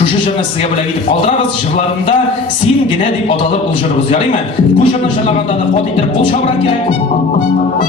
Şuşu jırını sizge böyle gidip aldırarız. Jırlarında sengine deyip atalып ул jırыбыз, ярыймы? Bu jırını jırlaganda da kod иттерип кул чабырак керек.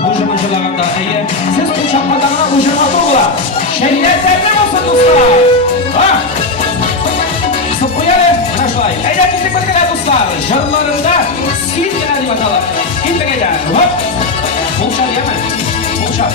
Bu jırını jırlaganda, siz kul çapkanda gana bu jırma turgula. Şehriyetlerde olsun dostlar. Sıp koyalım. Mana şulay. Gittik birlikte dostlar. Jırlarında sengine deyip atalım. Gittik ayda. Hop. Bulşar yeme. Bulşar.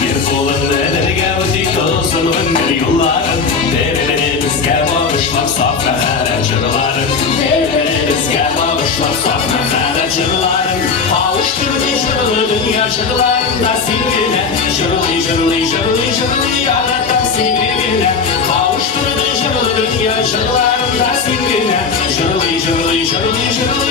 Bir kolunda ellerge ötük olsun ömür yolların. Birbirimizge bağışlap safra her cırların. Birbirimizge bağışlap safra her cırların. Kavuşturdu jırlı dünya jırlarında sengine. Jırlı jırlı jırlı jırlı yaratan sengine. Kavuşturdu jırlı dünya jırlarında sengine. Jırlı jırlı jırlı jırlı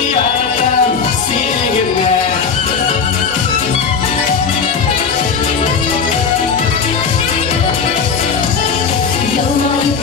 yaratan sengine.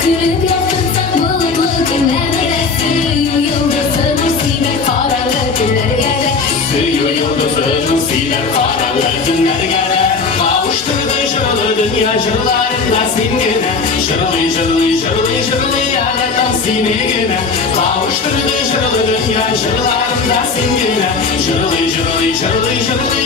Kırıp yaktırsan bulutlu günlerde Suyu yıldızın siler karanlık günler gele Suyu yıldızın siler karanlık günler gele Kavuşturdu jırlı dünya jırlarında sengine Jırlı jırlı jırlı jırlı yaratan sengine Kavuşturdu jırlı dünya jırlarında sengine Jırlı jırlı jırlı jırlı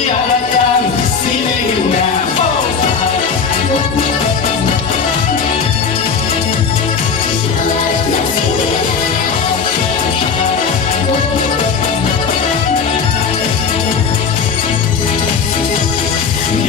yaratan sengine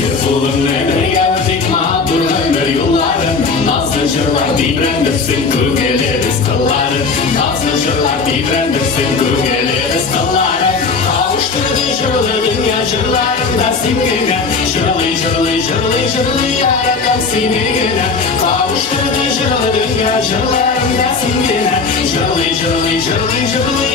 Yırtılın ömürge ötük mağdur ömür yolların Nazlı jırlar dibrendirsin kögeleriz kılların Nazlı jırlar dibrendirsin kögeleriz kılların Kavuşturdu jırlı dünya jırlarında sengine Jırlı jırlı jırlı jırlı yaratan sengine Kavuşturdu jırlı dünya jırlarında sengine Jırlı jırlı jırlı jırlı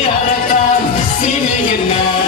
yaratan sengine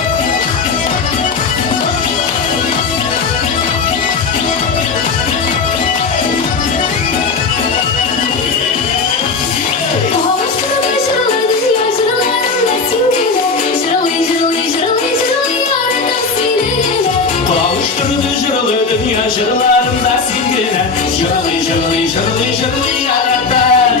Jırlarında sengine Jırlı jırlı jırlı jırlı yaratan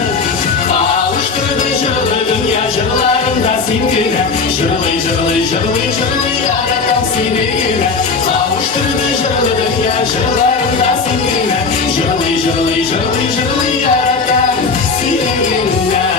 Kavuşturdu jırlı dünya jırlarında sengine Jırlı jırlı jırlı jırlı yaratan sengine Kavuşturdu jırlı dünya jırlarında sengine Jırlı jırlı jırlı jırlı yaratan sengine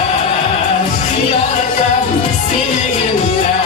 Yaratan sengine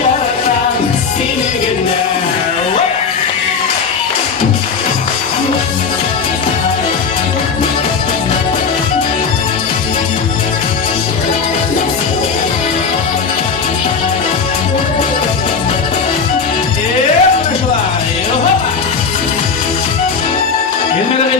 Yaratan sengine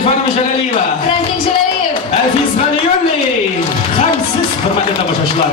Elfana Müşelaliva. Franklin Şelaliyev. Elfiz Ganiyonli. Hem siz hürmetli başarılar.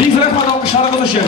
Biz rahmet alkışlarımız için.